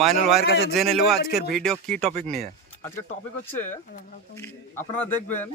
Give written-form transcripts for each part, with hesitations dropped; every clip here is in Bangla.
মাইনুল ভাইয়ের কাছে জেনে নেব আজকের ভিডিও কি টপিক নিয়ে। আজকের টপিক হচ্ছে, আপনারা দেখবেন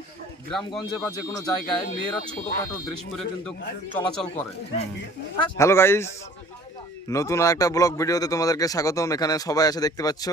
গ্রামগঞ্জে বা যে কোনো জায়গায় মেয়েরা ছোটখাটো ড্রেস পরে কিন্তু চলাচল করে। হ্যালো গাইস, নতুন আরেকটা ব্লগ ভিডিওতে তোমাদেরকে স্বাগতম। এখানে সবাই আছে দেখতে পাচ্ছ,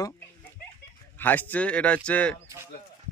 হাসছে। এটা হচ্ছে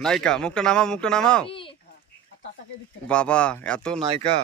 নায়িকা। মুখটা নামাও, মুখটা নামাও। বাবা এত নায়িকা।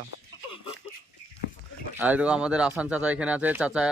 আর দেখো আমাদের আসান চাচা এখানে আছে। চাচা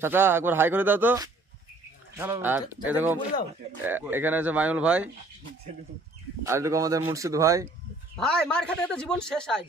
চাচা একবার হাই করে দাও তো। আর এই দেখো এখানে আছে মাইনুল ভাই। আর দেখো আমাদের মুর্শিদ ভাই। ভাই মার খেতে খেতে জীবন শেষ আজ।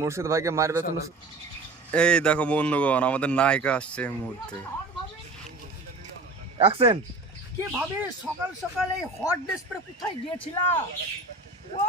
মুর্শিদ ভাইকে মারবে তুমি। এই দেখো বন্ধুগণ, আমাদের নায়িকা আসছে এই মুহূর্তে। অ্যাকশন। কে ভাবে সকাল সকাল এই হট ড্রেস পরে কোথায় গিয়েছিলা? ও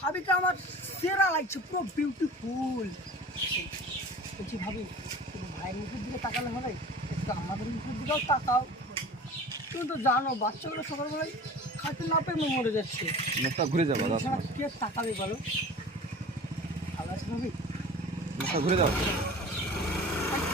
ভাবিটা আমার সেরা লাগছে, পুরো বিউটিফুল। বলছি ভাবি, তুমি ভাইয়ের মুখের দিকে তাকালে হবে, একটু আমাদের মুখের দিকেও তাকাও। তুমি তো জানো বাচ্চাগুলো সকালবেলায় খাইতে না পেয়ে মরে যাচ্ছে। মুখটা ঘুরে যাবে। কে তাকাবে বলো? ভালো আছে ভাবি? মুখটা ঘুরে যাও।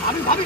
আমি ভাবি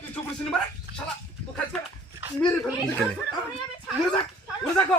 তুই চুপ করিস নি মানে? শালা তো খাইছে মেরে ফেলবো। ওরে দেখো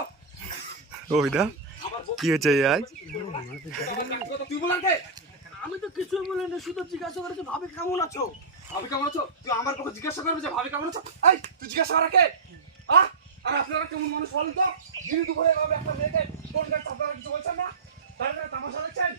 ওইটা কি হয়েছে আজ? তুই বলার কে? আমি তো কিছুই বলিনি, শুধু জিজ্ঞাসা করেছি ভাবি কেমন আছো। ভাবি কেমন আছো? তুই আমার পক্ষে জিজ্ঞাসা করবি যে ভাবি কেমন আছো? এই তুই জিজ্ঞাসা করা কে? আর আপনারা কেমন মানুষ বলেন তো? দিন দুপুরে এভাবে একটা মেয়েকে কোন গাছ আপনারা কিছু বলছেন না? তাহলে তামাশা দেখছেন?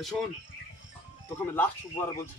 এই শোন, তোকে আমি লাস্ট বার বলছি,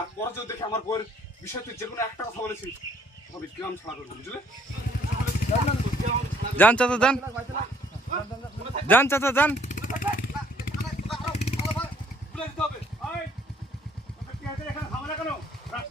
আর পরে যদি দেখে আমার বইয়ের বিষয়ে তুই যে কোনো একটা কথা বলেছিস, তবে গ্রাম ছাড়া করবি, বুঝলে? যান চাচা যান, যান চাচা যান।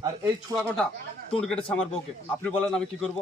আর এই ছোড়াকোটা টোন কেটেছে আমার বউকে, আপনি বলেন আমি কি করবো?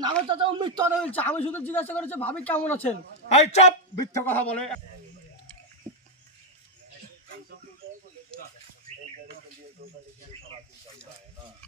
না আমার চাচা মিথ্যা কথা বলছে, আমি শুধু জিজ্ঞাসা করেছি ভাবি কেমন আছেন। এই চুপ, মিথ্যা কথা বলে।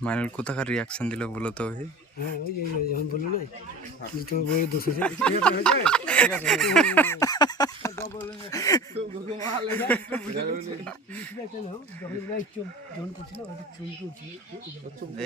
মাইনুল কোথাকার রিয়াকশন দিল বলো তো? হ্যাঁ ওই যে যখন বললো না তোমার বউয়ের দোষ হয়েছে।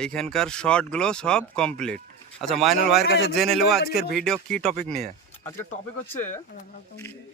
এইখানকার শর্ট গুলো সব কমপ্লিট। আচ্ছা মাইনুল ভাইয়ের কাছে জেনে নেব আজকের ভিডিও কি টপিক নিয়ে। আজকের টপিক হচ্ছে,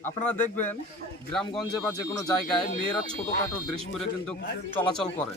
আপনারা দেখবেন গ্রামগঞ্জে বা যে কোনো জায়গায় মেয়েরা ছোটখাটো ড্রেস পরে কিন্তু চলাচল করে।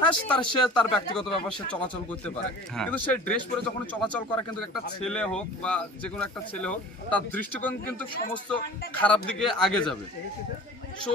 হ্যাঁ সে তার ব্যক্তিগত ব্যাপার, সে চলাচল করতে পারে, কিন্তু সেই ড্রেস পরে যখন চলাচল করে কিন্তু একটা ছেলে হোক বা যে কোনো একটা ছেলে হোক, তার দৃষ্টিকোণ কিন্তু সমস্ত খারাপ দিকে আগে যাবে। সো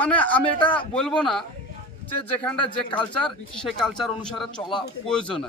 মানে আমি এটা বলবো না যে যেখানটা যে কালচার, সেই কালচার অনুসারে চলা প্রয়োজন।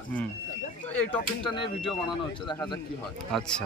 এই টপিকটা নিয়ে ভিডিও বানানো হচ্ছে, দেখা যাক কি হয়। আচ্ছা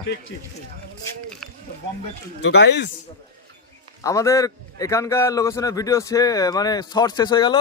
তো গাইস, আমাদের এখানকার লোকেশনের ভিডিও মানে শর্ট শেষ হয়ে গেল।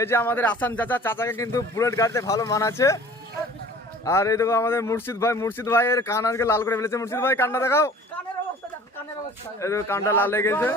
এই যে আমাদের আসান চাচা, চাচাকে কিন্তু বুলেট গাড়িতে ভালো মানাচ্ছে। আর এই দেখো আমাদের মুর্শিদ ভাই, মুর্শিদ ভাইয়ের কান আজকে লাল করে ফেলেছে। মুর্শিদ ভাই কানটা দেখাও। কানের অবস্থা দেখো, কানের অবস্থা এই দেখো কানটা লাল লেগে গেছে।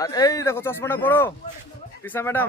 আর এই দেখো চশমাটা পরো তিশা ম্যাডাম,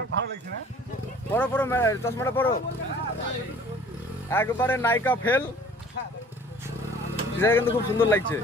পরো পরো চশমাটা পরো। একবারে নায়িকা ফেল, কিন্তু খুব সুন্দর লাগছে।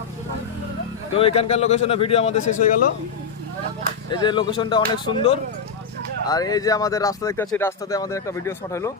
তো এখানকার লোকেশনের ভিডিও আমাদের শেষ হয়ে গেল। এই যে লোকেশনটা অনেক সুন্দর। আর এই যে আমাদের রাস্তা দেখতে পাচ্ছি, রাস্তাতে আমাদের একটা ভিডিও শট হলো।